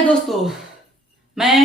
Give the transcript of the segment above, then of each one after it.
हाय दोस्तों, मैं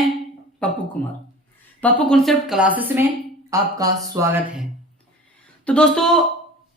Pappu Kumar. Pappu concept classes में आपका स्वागत है। तो दोस्तों,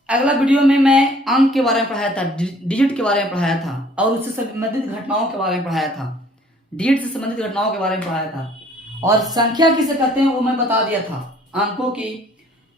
अगला वीडियो में मैं अंक के बारे में पढ़ाया था, डिजिट के बारे में पढ़ाया था और उससे संबंधित घटनाओं के बारे में पढ़ाया था। डिजिट से संबंधित घटनाओं के बारे में पढ़ाया था और संख्या किसे कहते हैं वो मैं बता दिया था। अंकों की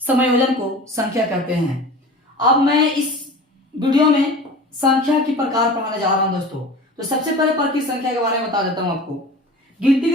समायोजन को संख्या कहते हैं। अब मैं इस वीडियो में संख्या की प्रकार पढ़ाने जा रहा हूं दोस्तों। तो सबसे पहले पर की संख्या के बारे में बता देता हूं आपको। गिनती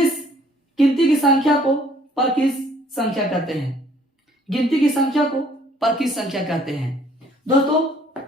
की संख्या को पर की संख्या कहते हैं। गिनती की संख्या को पर की संख्या कहते हैं। दोस्तों,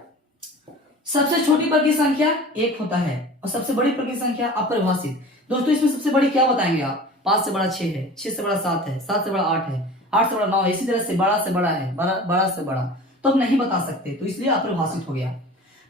सबसे छोटी पर की संख्या 1 होता है और सबसे बड़ी पर की संख्या अपरिभाषित। दोस्तों, इसमें सबसे बड़ी क्या बताएंगे आप? 5 से बड़ा 6 है, 6 से बड़ा 7 है, 7 से बड़ा 8 है, 8 से बड़ा 9 है। इसी तरह से बड़ा है, बड़ा से बड़ा तो हम नहीं बता सकते, तो इसलिए अपरिभाषित हो गया।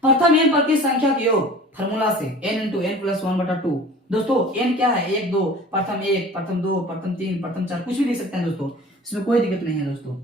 प्रथम n पर की संख्या का योग फार्मूला से n इंटू n प्लस 1/2। दोस्तों, n क्या है? 1 2, प्रथम 1, प्रथम 2, प्रथम 3, प्रथम 4, कुछ भी लिख सकते हैं दोस्तों, इसमें कोई दिक्कत नहीं है दोस्तों।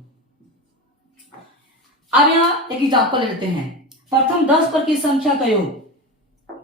अब यहाँ एक एग्जांपल ले लेते हैं। प्रथम 10 पर की संख्या का योग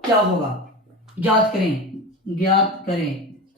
क्या होगा? ज्ञात करें। तो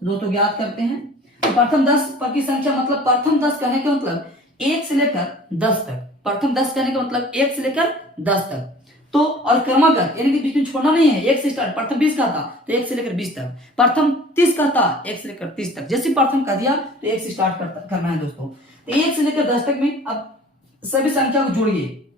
दोस्तों ज्ञात करते हैं। तो प्रथम 10 पर की संख्या मतलब प्रथम 10 कहने का मतलब 1 से लेकर 10 तक। प्रथम 10 कहने का मतलब 1 से लेकर 10 तक। तो और क्रमागत यानी कि बीच में छोड़ना नहीं है। 1 से स्टार्ट, प्रथम 20 का था तो 1 से लेकर 20 तक। प्रथम 30 का था 1 से लेकर 30 तक। जैसे प्रथम का दिया तो 1 से स्टार्ट करना है दोस्तों। तो 1 से लेकर 10 तक में अब सभी संख्या को जोड़िए।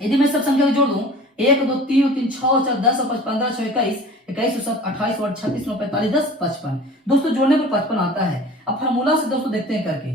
यदि मैं सब संख्या को जोड़ दूं 1 2 3 3 6 4 10 5 15 6 21 21 7 28 8 36 9 45 10 55। दोस्तों जोड़ने पर 55 आता है। अब फार्मूला से दोस्तों देखते हैं करके।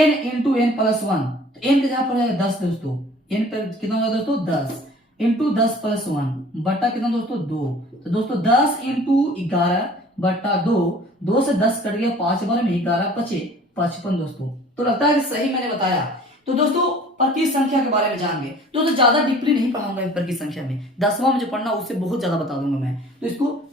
n इंटू n प्लस 1, तो n के जहां पर है 10 दोस्तों। n पर कितना होगा दोस्तों? 10 इंटू 10 प्लस 1 बटा कितना दोस्तों? 2। तो दोस्तों 10 इंटू 11 बटा 2, 2 से 10 कट गया 5 बार में 11 पचे 55 दोस्तों। तो लगता है कि सही मैंने बताया। तो दोस्तों पर की संख्या के बारे में जानेंगे। दोस्तों ज्यादा डीपली नहीं पढ़ाऊंगा पर की संख्या में। 10वां में जो पढ़ना उससे बहुत ज्यादा बता दूंगा मैं, तो इसको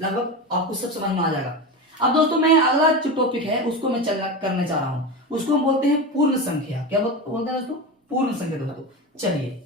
लगभग आपको सब समझ में आ जाएगा। अब दोस्तों मैं अगला जो टॉपिक है उसको मैं करने चाह रहा हूं। उसको हम बोलते हैं पूर्ण संख्या। क्या बोलते हैं दोस्तों? पूर्ण संख्या दोस्तों। चलिए,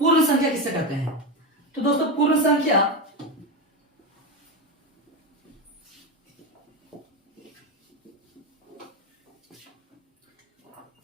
पूर्ण संख्या किससे कहते हैं? तो दोस्तों पूर्ण संख्या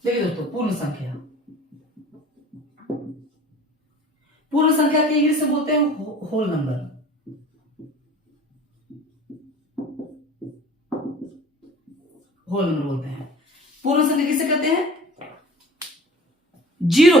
देखिए दोस्तों, पूर्ण संख्या के इंग्लिश में बोलते हैं होल नंबर। होल नंबर बोलते हैं। पूर्ण संख्या किसे कहते हैं? जीरो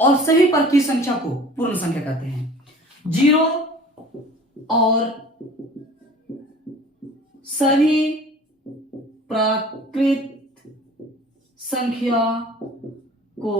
और सभी पर की संख्या को पूर्ण संख्या कहते हैं। जीरो और सभी प्राकृत संख्या को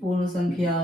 पूर्ण संख्या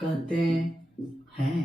कहते हैं।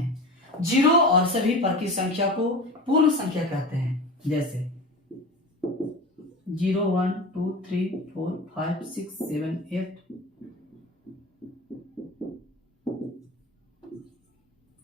जीरो और सभी पर की संख्या को पूर्ण संख्या कहते हैं। जैसे 0 1 2 3 4 5 6 7 8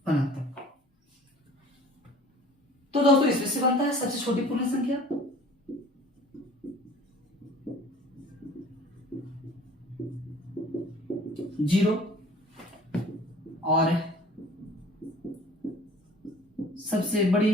तक। तो दोस्तों इसमें से बनता है सबसे छोटी पूर्ण संख्या। जीरो और सबसे बड़ी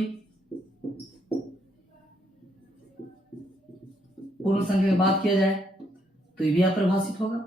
पूर्ण संख्या की बात किया जाए तो ये भी अपरिभाषित होगा।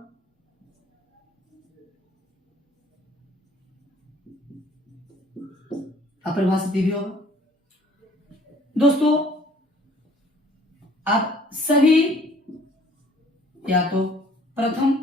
अपरिभाषित भी होगा दोस्तों। आप सभी या तो प्रथम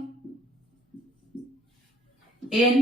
n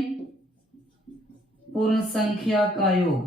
पूर्ण संख्या का योग,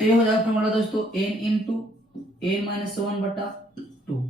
तो ये हो जाएगा फॉर्मूला दोस्तों n इंटू n माइनस 1/2।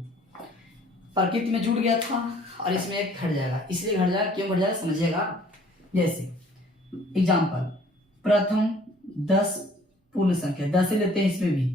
प्रकृति में जुड़ गया था और इसमें एक घट जाएगा, इसलिए घट जाएगा। क्यों घट जाएगा समझिएगा। जैसे एग्जांपल, प्रथम 10 पूर्ण संख्या 10 से लेते हैं। इसमें भी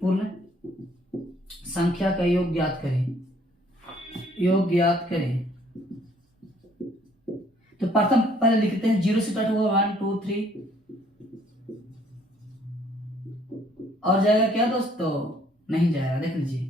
पूर्ण संख्या का योग ज्ञात करें। तो प्रथम पहले लिखते हैं 0 से स्टार्ट होगा 1 2 3 और जाएगा क्या दोस्तों, नहीं जाएगा। देख लीजिए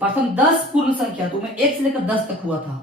प्रथम 10 पूर्ण संख्या, तो मैं 1 से लेकर 10 तक हुआ था,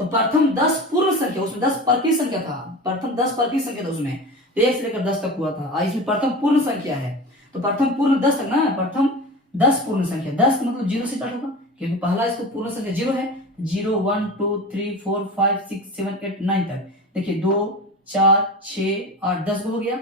तो प्रथम 10 पूर्ण संख्या, उसमें 10 पर की संख्या था, प्रथम 10 पर की संख्या था उसमें, तो 1 से लेकर 10 तक हुआ था। इसमें प्रथम पूर्ण संख्या है, तो प्रथम पूर्ण 10 तक ना, प्रथम 10 पूर्ण संख्या, 10 का मतलब 0 से स्टार्ट होगा, क्योंकि पहला इसको पूर्ण संख्या 0 है। 0 1 2 3 4 5 6 7 8 9 तक, देखिए 2 4 6 8 10 हो गया।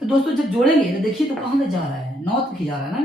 तो दोस्तों जब जोड़ेंगे तो देखिए तो कहां तक जा रहा है, 9 तक ही जा रहा है ना,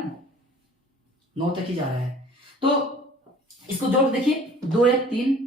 9 तक ही जा रहा है। तो इसको जोड़ देखिए, 2 1 3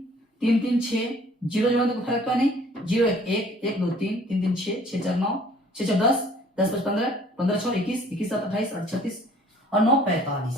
3 3 6, 0 जोड़ने तो फर्क तो नहीं, 0 1 1 1 2 3 3 3 6 6 4 9 6 4 10 10 5 15 15 6 21 21 7 28 8 36 और 9 45।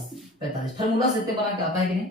फार्मूला से बना के आता है कि नहीं,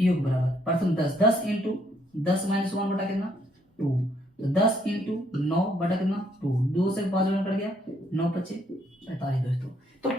योग बराबर प्रथम 10 इंटू 10 माइनस 1 बटा कितना 2, तो 10 इंटू 9 बटा कितना 2, 2 से 5 कट गया, 9 5 45 दोस्तों। तो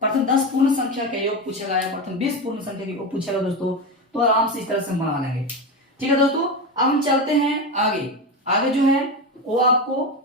प्रथम 10 पूर्ण संख्या का योग पूछेगा या प्रथम 20 पूर्ण संख्या का योग पूछेगा दोस्तों, तो आराम से इस तरह से बना लेंगे। ठीक है दोस्तों, अब हम चलते हैं आगे जो है वो आपको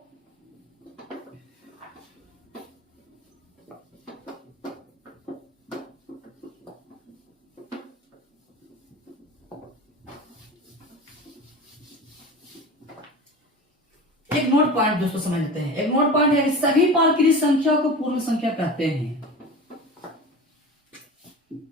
एक नोट पॉइंट दोस्तों समझ लेते हैं। एक नोट पॉइंट है कि सभी पारकीय संख्या को पूर्ण संख्या कहते हैं।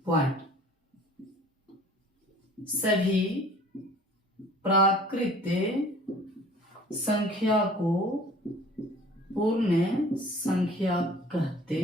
पॉइंट, सभी प्राकृत संख्या को पूर्ण संख्या कहते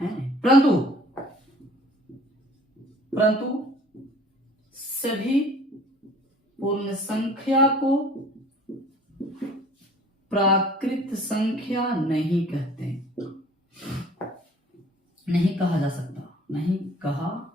हैं, परंतु सभी पूर्ण संख्या को प्राकृत संख्या नहीं कहते, नहीं कहा जा सकता, नहीं कहा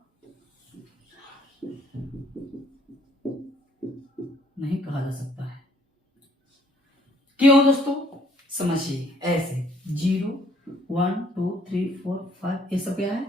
जा सकता है। क्यों दोस्तों, समझिए ऐसे 0 1 2 3 4 5 ये सब क्या है,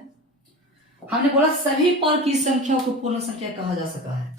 हमने बोला सभी प्राकृत संख्या को पूर्ण संख्या कहा जा सकता है,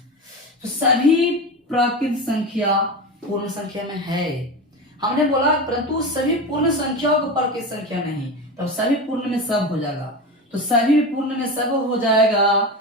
तो सभी प्राकृत संख्या पूर्ण संख्या में है। हमने बोला परंतु सभी पूर्ण संख्याओं को प्राकृत संख्या नहीं, तो सभी पूर्ण में सब हो जाएगा, तो सभी पूर्ण में सब हो जाएगा,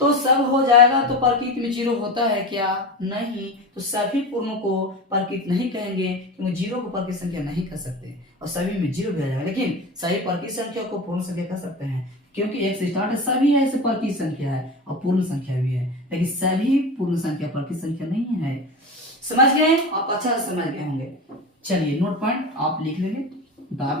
तो सब हो जाएगा, तो प्राकृत में 0 होता है क्या, नहीं, तो सभी पूर्ण को प्राकृत नहीं कहेंगे, क्योंकि 0 को प्राकृत संख्या नहीं कह सकते, और सभी में 0 भी आ जाएगा। लेकिन सभी प्राकृत संख्या को पूर्ण संख्या कह सकते हैं, क्योंकि 1 से स्टार्ट है, सभी ऐसे प्राकृत संख्या है और पूर्ण संख्या भी है, लेकिन सभी पूर्ण संख्या प्राकृत संख्या नहीं है। समझ गए, आप अच्छा से समझ गए होंगे। चलिए नोट पॉइंट आप लिख लेंगे, उतार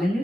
लेंगे।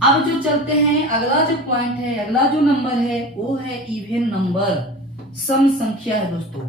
अब जो चलते हैं अगला जो पॉइंट है, अगला जो नंबर है वो है इवन नंबर, सम संख्या है दोस्तों,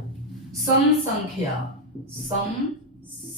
सम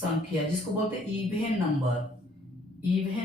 संख्या जिसको बोलते हैं इवन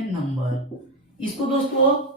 नंबर। इसको दोस्तों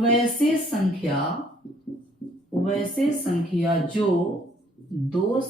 वैसे संख्या जो 2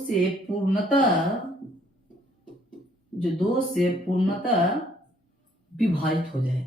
से पूर्णतः विभाजित हो जाए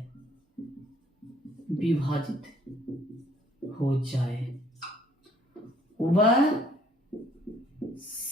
वह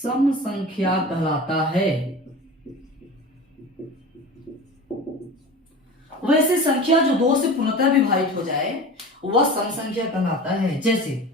सम संख्या कहलाता है। वैसे संख्या जो 2 से पूर्णतः विभाजित हो जाए वह सम संख्या कहलाता है। जैसे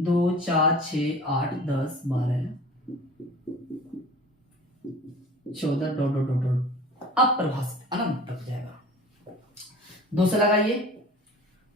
2 4 6 8 10 12 14 ... अपरिभाषित अनंत तक जाएगा। 2 से लगाइए,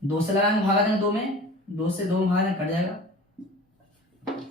2 से लगाएंगे भागा देंगे 2 में, 2 से 2 में भागा देंगे कट जाएगा,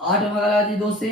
8 में भागा लगा दीजिए 2 से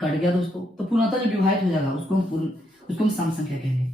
कट गया दोस्तों, तो पूर्णतः जो विभाजित हो जाएगा उसको हम सम संख्या कहेंगे।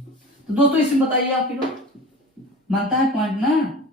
तो दोस्तों इसमें बताइए आप लोग, मानता है पॉइंट ना,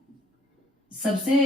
सबसे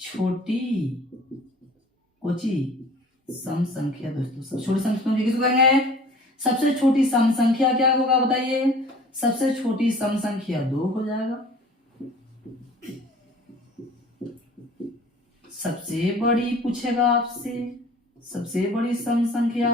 छोटी कोची सम संख्या दोस्तों, सबसे छोटी सम संख्या किसको कहेंगे, सबसे छोटी सम संख्या क्या होगा बताइए, सबसे छोटी सम संख्या 2 हो जाएगा। सबसे बड़ी पूछेगा आपसे, सबसे बड़ी सम संख्या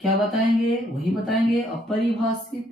क्या बताएंगे, वही बताएंगे अपरिभाषित।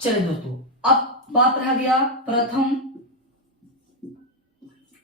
चलिए दोस्तों अब बात रह गया प्रथम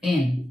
n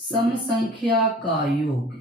सम संख्या का योग,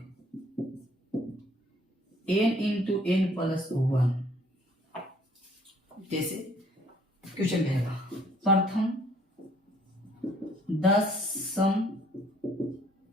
n इंटू n प्लस 1। जैसे क्वेश्चन कहेगा प्रथम 10 सम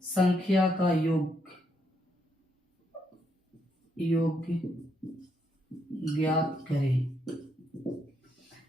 संख्या का योग ज्ञात करें।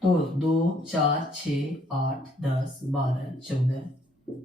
तो 2 4 6 8 10 12 14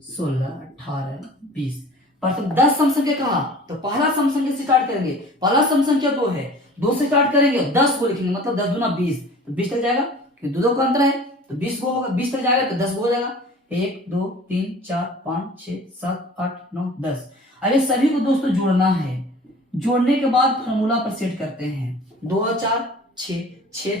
16 18 20। प्रथम 10 सम संख्या कहा तो पहला सम संख्या से स्टार्ट करेंगे। पहला सम संख्या 2 है, 2 से स्टार्ट करेंगे, 10 को लिखेंगे, मतलब 10 दूना 20, तो 20 तक जाएगा, क्योंकि दो का अंतर है तो 20 वो होगा, 20 तक जाएगा तो 10 वो हो जाएगा। 1 2 3 4 5 6 7 8 9 10। अब ये सभी को दोस्तों जोड़ना है। जोड़ने के बाद फार्मूला पर सेट करते हैं। 2 4 6 6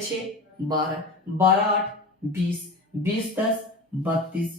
6 12 12 8 20 20 10 32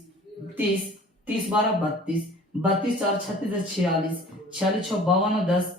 30 30 12 32 32 4 36 46 46 6 52 10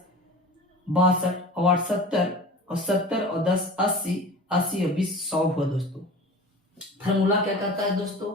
62 और 70 और 70 और 10 80 80 और 20 100 हुआ दोस्तों। फार्मूला क्या कहता है दोस्तों?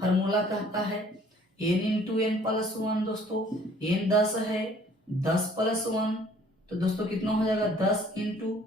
फार्मूला कहता है n इंटू एन प्लस 1 दोस्तों। n 10 है, 10 प्लस 1 तो दोस्तों कितना हो जाएगा? 10 इंटू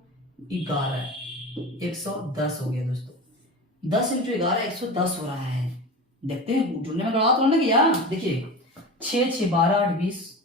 11 110 हो गया दोस्तों। 10 इंटू 11 110 हो रहा है। देखते हैं जुड़ने में गड़बड़ तो नहीं किया। देखिए 6 6 12 8 20,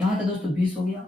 यहाँ तक दोस्तों 20 हो गया।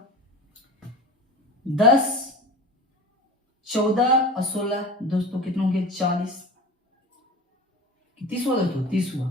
10 14 और 16 दोस्तों कितना हो गया? 40। 30 हुआ दोस्तों, 30 हुआ,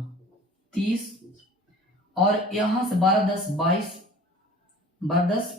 30 और यहां से 12 10 22, 12 10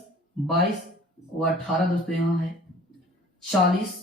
22 और 18 दोस्तों यहाँ है 40,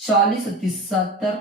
40 और 30 70,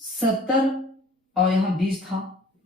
70 और यहाँ 20 था,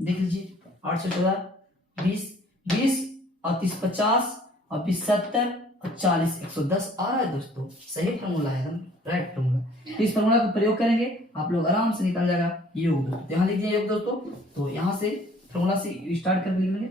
देख लीजिए 8 से 14 20, 20 और 30 50 और 20 70 और 40 110 आ रहा है दोस्तों। सही फार्मूला है, एकदम राइट फार्मूला। तो इस फार्मूला का प्रयोग करेंगे, आप लोग आराम से निकल जाएगा योग दोस्तों। यहाँ लिखिए योग दोस्तों, तो यहाँ से फार्मूला से स्टार्ट कर लेंगे।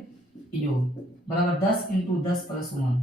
योग बराबर 10 इंटू 10 प्लस 1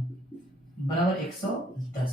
बराबर 110।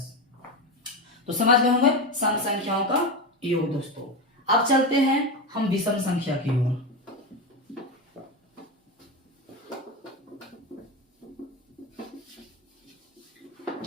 तो समझ गए होंगे सम संख्याओं का योग दोस्तों। अब चलते हैं हम विषम संख्या की ओर।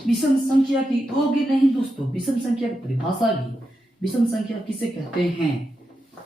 विषम संख्या की योग नहीं दोस्तों, विषम संख्या की परिभाषा भी। विषम संख्या किसे कहते हैं?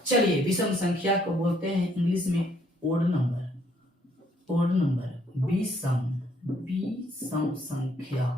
चलिए विषम संख्या को बोलते हैं इंग्लिश में ओड नंबर। ओड नंबर विषम संख्या।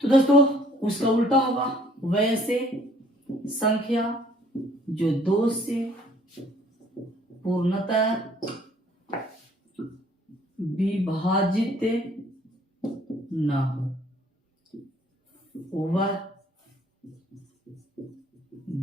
तो दोस्तों उसका उल्टा होगा वैसे संख्या जो 2 से पूर्णतः विभाजित ना हो वह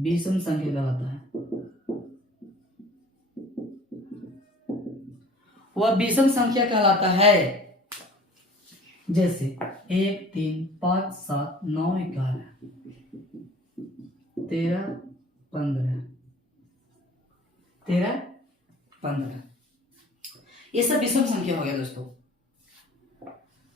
विषम संख्या कहलाता है। वह विषम संख्या कहलाता है। जैसे 1 3 5 7 9 11 13 15 ये सब विषम संख्या हो गया दोस्तों।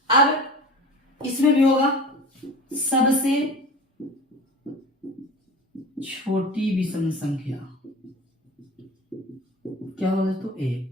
अब इसमें भी होगा सबसे छोटी विषम संख्या क्या होगा दोस्तों? 1।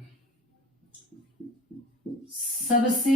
सबसे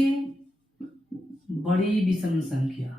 बड़ी विषम संख्या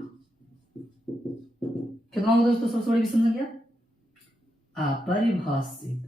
कितना होगा दोस्तों? सबसे बड़ी विषम संख्या अपरिभाषित।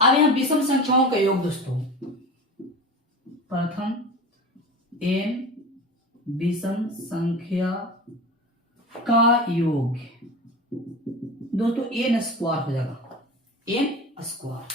अब यहां विषम संख्याओं का योग दोस्तों। प्रथम n विषम संख्या का योग दोस्तों n स्क्वायर हो जाएगा। n स्क्वायर,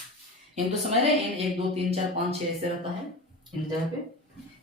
n तो समझ रहे हैं, n 1 2 3 4 5 6 ऐसे रहता है इन जगह पे।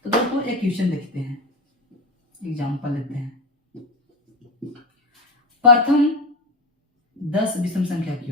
तो दोस्तों एक क्वेश्चन देखते हैं, एग्जांपल लेते हैं। प्रथम 10 विषम संख्या का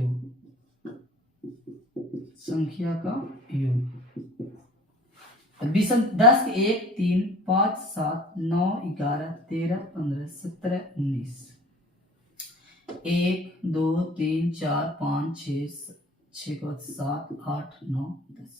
योग विषम 10 के 1 3 5 7 9 11 13 15 17 19 1 2 3 4 5 6 6 7 8 9 10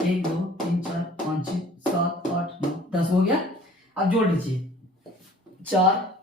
1 2 3 4 5 6 7 8 9 10 हो गया। अब जोड़ लीजिए 4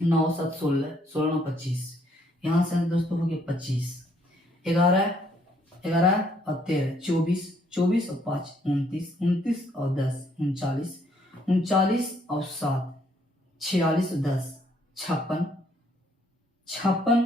9 7 16 16 9 25, यहाँ से दोस्तों हो गया 25, 11 11 और 13 24, 24 और 5 29, 29 और 10 39, 39 और 7 46 और 10 56, 56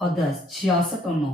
और 10 66 और 9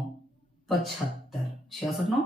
75, 66 9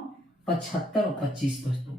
75 और 25 दोस्तों।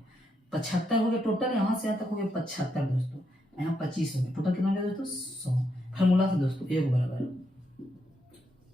75 हो गया टोटल, यहाँ से यहाँ तक हो गया 75 दोस्तों, यहाँ 25 हो गया, टोटल कितना हो गया दोस्तों 100। फार्मूला से दोस्तों एक बराबर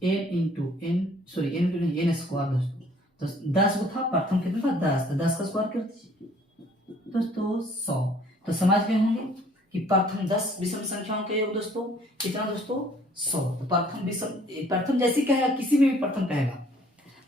n into n, sorry n into नहीं, n स्क्वायर दोस्तों। तो 10 को था, प्रथम कितना था 10, तो 10 का स्क्वायर कर दीजिए दोस्तों 100। तो समझ गए होंगे कि प्रथम 10 विषम संख्याओं का योग दोस्तों कितना दोस्तों 100। तो प्रथम जैसे कहेगा, किसी में भी प्रथम कहेगा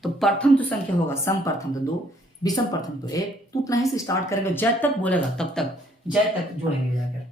तो प्रथम जो संख्या होगा सम प्रथम तो 2, विषम प्रथम तो 1, तो उतना ही से स्टार्ट करेंगे, जय तक बोलेगा तब तक, जय तक जोड़ेंगे जाकर।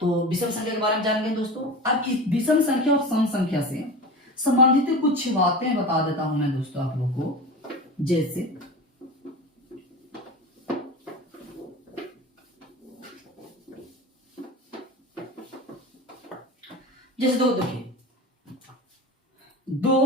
तो विषम संख्या के बारे में जानेंगे दोस्तों। अब इस विषम संख्या और सम संख्या से संबंधित कुछ बातें बता देता हूं मैं दोस्तों आप लोग को। जैसे दो देखिए, दो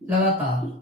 लगातार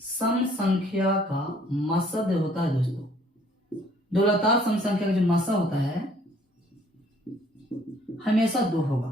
सम संख्या का मसद होता है दोस्तों। दो लगातार सम संख्या का जो मसा होता है हमेशा 2 होगा।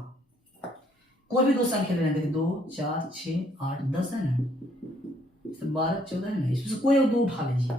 कोई भी दो संख्या लेना, देखिए 2 4 6 8 10 है ना, 12 14 है ना, इसमें से कोई दो उठा लीजिए।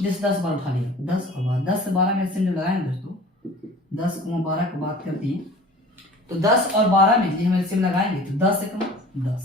जैसे 10 बार उठा लिया, 10 और 12, 10 से 12 में सिंबल लगाएंगे दोस्तों, 10 और 12 की बात करते हैं तो 10 और 12 में यदि हम सिंबल लगाएंगे तो 10 से 10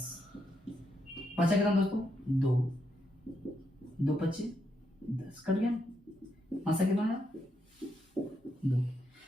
बचा कितना दोस्तों 2, 2 25 10 कट गया, मसा कितना आया 2।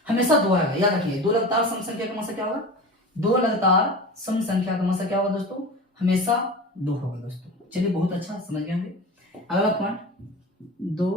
हमेशा 2 आएगा, याद रखिए। दो लगातार सम संख्या का मसा क्या होगा, दो लगातार सम संख्या का मसा क्या होगा दोस्तों, हमेशा 2 होगा दोस्तों। चलिए बहुत अच्छा समझ गए होंगे। अगला पॉइंट, दो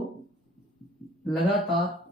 लगातार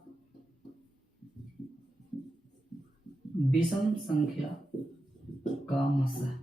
विषम संख्या का मसा,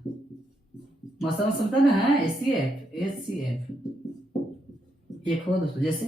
मसा समझता ना है HCF एक होगा दोस्तों। जैसे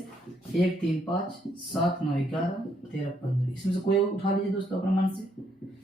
1 3 5 7 9 11 13 15, इसमें से कोई उठा लीजिए दोस्तों अपना मन से।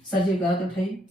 सर जी 11 तो उठाइए,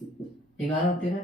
11 और 13,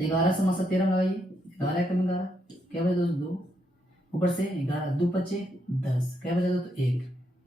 11 से मसा 13 लगाइए, 11 कम 11 क्या बचे दोस्तों 2, ऊपर से 11 2 25 10 क्या बचा दोस्तों 1,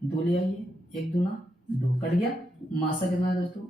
2 ले आइए, 1 दूना 2 कट गया, मासा कितना है दोस्तों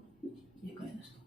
1 है दोस्तों।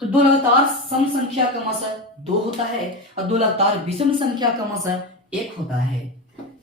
तो दो लगातार सम संख्या का मासा 2 होता है और दो लगातार विषम संख्या का मासा 1 होता है।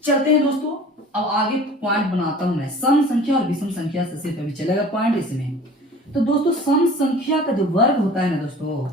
चलते हैं दोस्तों, अब आगे पॉइंट बनाता हूं मैं। सम संख्या और विषम संख्या से सिर्फ अभी चलेगा पॉइंट इसमें। तो दोस्तों सम संख्या का जो वर्ग होता है ना दोस्तों,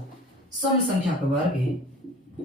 सम संख्या का वर्ग,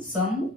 सम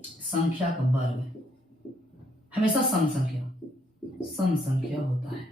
संख्या का वर्ग हमेशा सम संख्या होता है।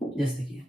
जैसे देखिए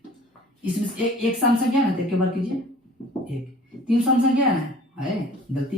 इसमें एक सम संख्या है ना, एक के वर्ग कीजिए 1, 3 सम संख्या है ना, गलती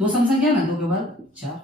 2 सम संख्या है ना, 2 के वर्ग 4,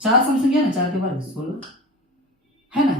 4 सम संख्या है ना, 4 के वर्ग 16 है ना,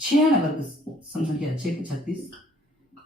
6 है ना वर्ग सम संख्या 6 के 36,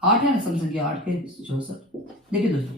8 है ना सम संख्या 8 के 64। देखिए दोस्तों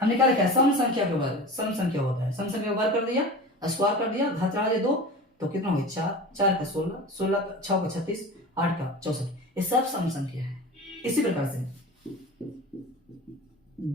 हमने क्या लिखा है, सम संख्या का वर्ग सम संख्या होता है। सम संख्या का वर्ग कर दिया, स्क्वायर कर दिया, घात चढ़ा दिया 2, तो कितना हो गया 4, 4 का 16, 16 का 6 का 36, 8 का 64, ये सब सम संख्या है। इसी प्रकार से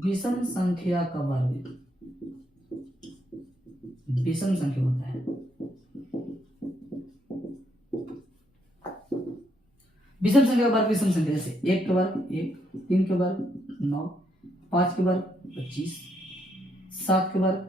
विषम संख्या का वर्ग विषम संख्या होता है। विषम संख्या का वर्ग विषम संख्या, जैसे 1 के वर्ग 1, 3 के वर्ग 9, 5 के वर्ग 25, 7 के वर्ग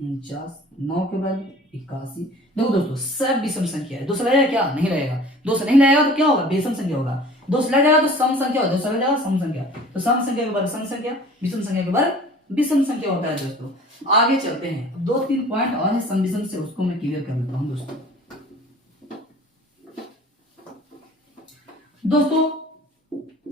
49, 9 के वर्ग 81। देखो दोस्तों सब विषम संख्या है। 2 से लगेगा क्या, नहीं लगेगा। 2 से नहीं लगेगा तो क्या होगा, विषम संख्या होगा। 2 से लग जाएगा तो सम संख्या होगा, 2 से लग जाएगा सम संख्या। तो सम संख्या के वर्ग सम संख्या, विषम संख्या के वर्ग विषम संख्या होता है दोस्तों। आगे चलते हैं, 2-3 पॉइंट और है सम विषम से, उसको मैं क्लियर कर लेता हूं दोस्तों।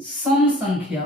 सम संख्या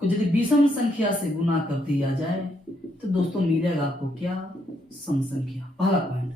को यदि विषम संख्या से गुना कर दिया जाए तो दोस्तों मिलेगा आपको क्या, सम संख्या। पहला पॉइंट,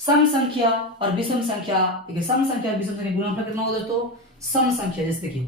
सम संख्या और विषम संख्या। देखिए सम संख्या और विषम संख्या गुणनफल कितना होगा दोस्तों, सम संख्या। जैसे देखिए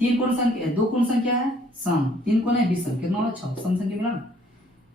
3 कोण संख्या, 2 कोण संख्या है सम, 3 कोण है विषम, कितना होगा 6, सम संख्या मिला ना।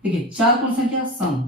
देखिए 4 कोण संख्या सम,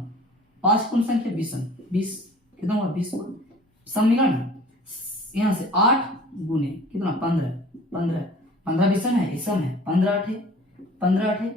5 कोण संख्या विषम, 20 कितना होगा 20 कोण, सम मिला ना। यहाँ से 8 गुने कितना 15, 15 विषम है, सम है 15 8 15 8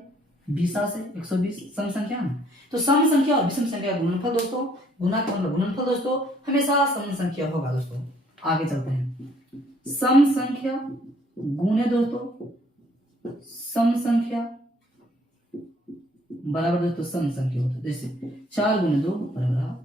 20 से 120 सम संख्या है। तो सम संख्या और विषम संख्या का गुणनफल दोस्तों, गुना का मतलब गुणनफल दोस्तों हमेशा सम संख्या होगा दोस्तों। आगे चलते हैं, सम संख्या गुने दोस्तों सम संख्या बराबर दोस्तों सम संख्या होता है। जैसे 4 गुने 2 बराबर 8,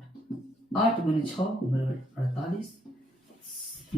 8 गुने 6 बराबर 48,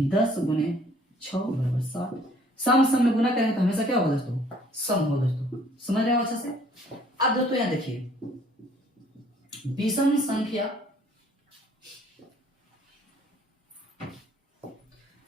10 गुने 6 बराबर 60। सम सम में गुना करेंगे तो हमेशा क्या होगा दोस्तों, सम होगा दोस्तों। समझ रहे हो अच्छा से। अब दोस्तों यहां देखिए, विषम संख्या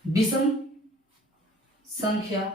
विषम संख्या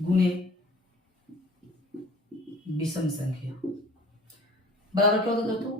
गुने विषम संख्या बराबर क्या होता है दोस्तों,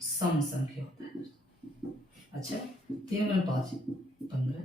सम संख्या होता है दोस्तों। अच्छा, 3 गुने 5 15,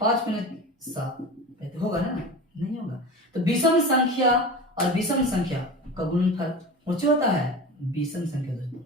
5 गुने 7 होगा ना, नहीं होगा। तो विषम संख्या और विषम संख्या का गुणनफल ऊंचे होता है विषम संख्या दोस्तों,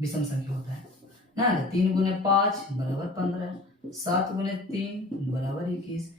विषम संख्या होता है ना। 3 गुने 5 बराबर 15, 7 गुने 3 बराबर 21,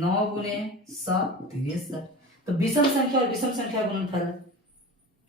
9 गुने 7 63। तो विषम संख्या और विषम संख्या गुणनफल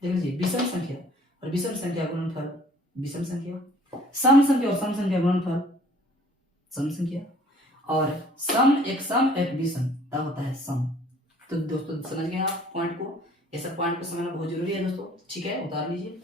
देख लीजिए, विषम संख्या और विषम संख्या गुणनफल विषम संख्या, सम संख्या और सम संख्या गुणनफल सम संख्या, और सम एक विषम तब होता है सम। तो दोस्तों समझ गए आप पॉइंट को, ये सब पॉइंट को समझना बहुत जरूरी है दोस्तों। ठीक है, उतार लीजिए।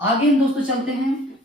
आगे हम दोस्तों चलते हैं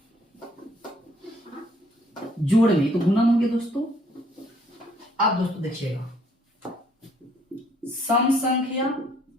जोड़ में। तो गुणन हो गया दोस्तों। अब दोस्तों देखिएगा, सम संख्या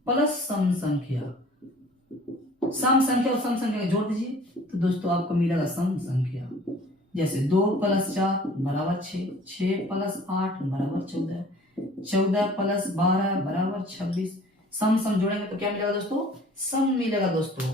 प्लस सम संख्या, सम संख्या और सम संख्या जोड़ दीजिए तो दोस्तों आपको मिलेगा सम संख्या। जैसे 2 + 4 बराबर 6, 6 + 8 बराबर 14, 14 + 12 बराबर 26। सम सम जोड़ेंगे तो क्या मिलेगा दोस्तों, सम मिलेगा दोस्तों।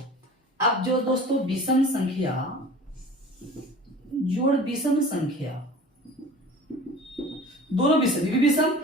अब जो दोस्तों विषम संख्या जोड़ विषम संख्या, दोनों विषम, ये भी विषम,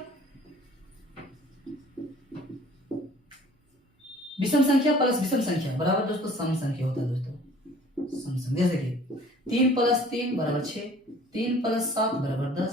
विषम संख्या प्लस विषम संख्या बराबर दोस्तों सम संख्या होता है दोस्तों, सम संख्या। जैसे कि 3 + 3 बराबर 6, 3 + 7 बराबर 10,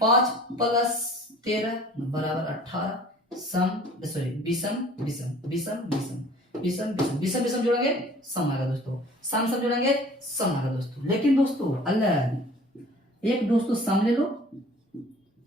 5 + 13 बराबर 18। सम सॉरी विषम विषम विषम विषम विषम विषम विषम विषम जोड़ेंगे सम आएगा दोस्तों, सम सम जोड़ेंगे सम आएगा दोस्तों। लेकिन दोस्तों अलग एक दोस्तों सम ले लो,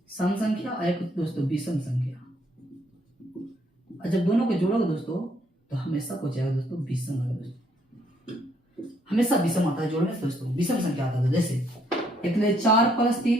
सम संख्या, और एक दोस्तों विषम संख्या। जब दोनों को जोड़ोगे दोस्तों तो हमेशा हो जाएगा दोस्तों विषम आएगा दोस्तों, हमेशा विषम आता है जोड़ने से दोस्तों, विषम संख्या आता है। जैसे इसलिए 4 + 3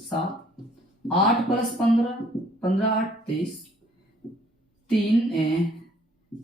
7, 8 + 15 15 8 23,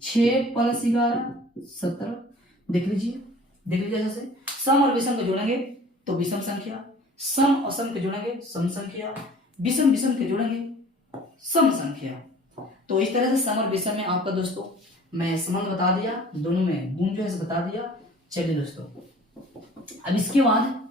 6 + 11 17। देख लीजिए जैसे सम और विषम को जोड़ेंगे तो विषम संख्या, सम और सम को जोड़ेंगे सम संख्या, विषम विषम के जोड़ेंगे सम संख्या। तो इस तरह से सम और विषम में आपका दोस्तों मैं संबंध बता दिया, दोनों में गुण जो है बता दिया। चलिए दोस्तों, अब इसके बाद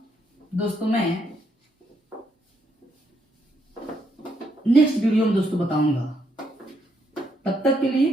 दोस्तों मैं नेक्स्ट वीडियो में दोस्तों बताऊंगा। तब तक के लिए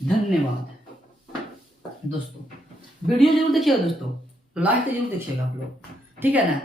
धन्यवाद दोस्तों। वीडियो जरूर देखिएगा दोस्तों, लाइक तो जरूर देखिएगा आप लोग, ठीक है ना।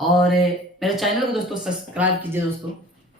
और मेरे चैनल को दोस्तों सब्सक्राइब कीजिए दोस्तों,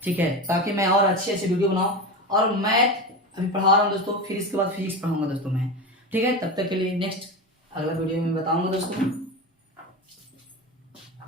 ठीक है, ताकि मैं और अच्छे अच्छे वीडियो बनाऊं। और मैथ अभी पढ़ा रहा हूं दोस्तों, फिर इसके बाद फिजिक्स पढ़ाऊंगा दोस्तों मैं, ठीक है। तब तक के लिए नेक्स्ट अगला वीडियो में बताऊंगा दोस्तों।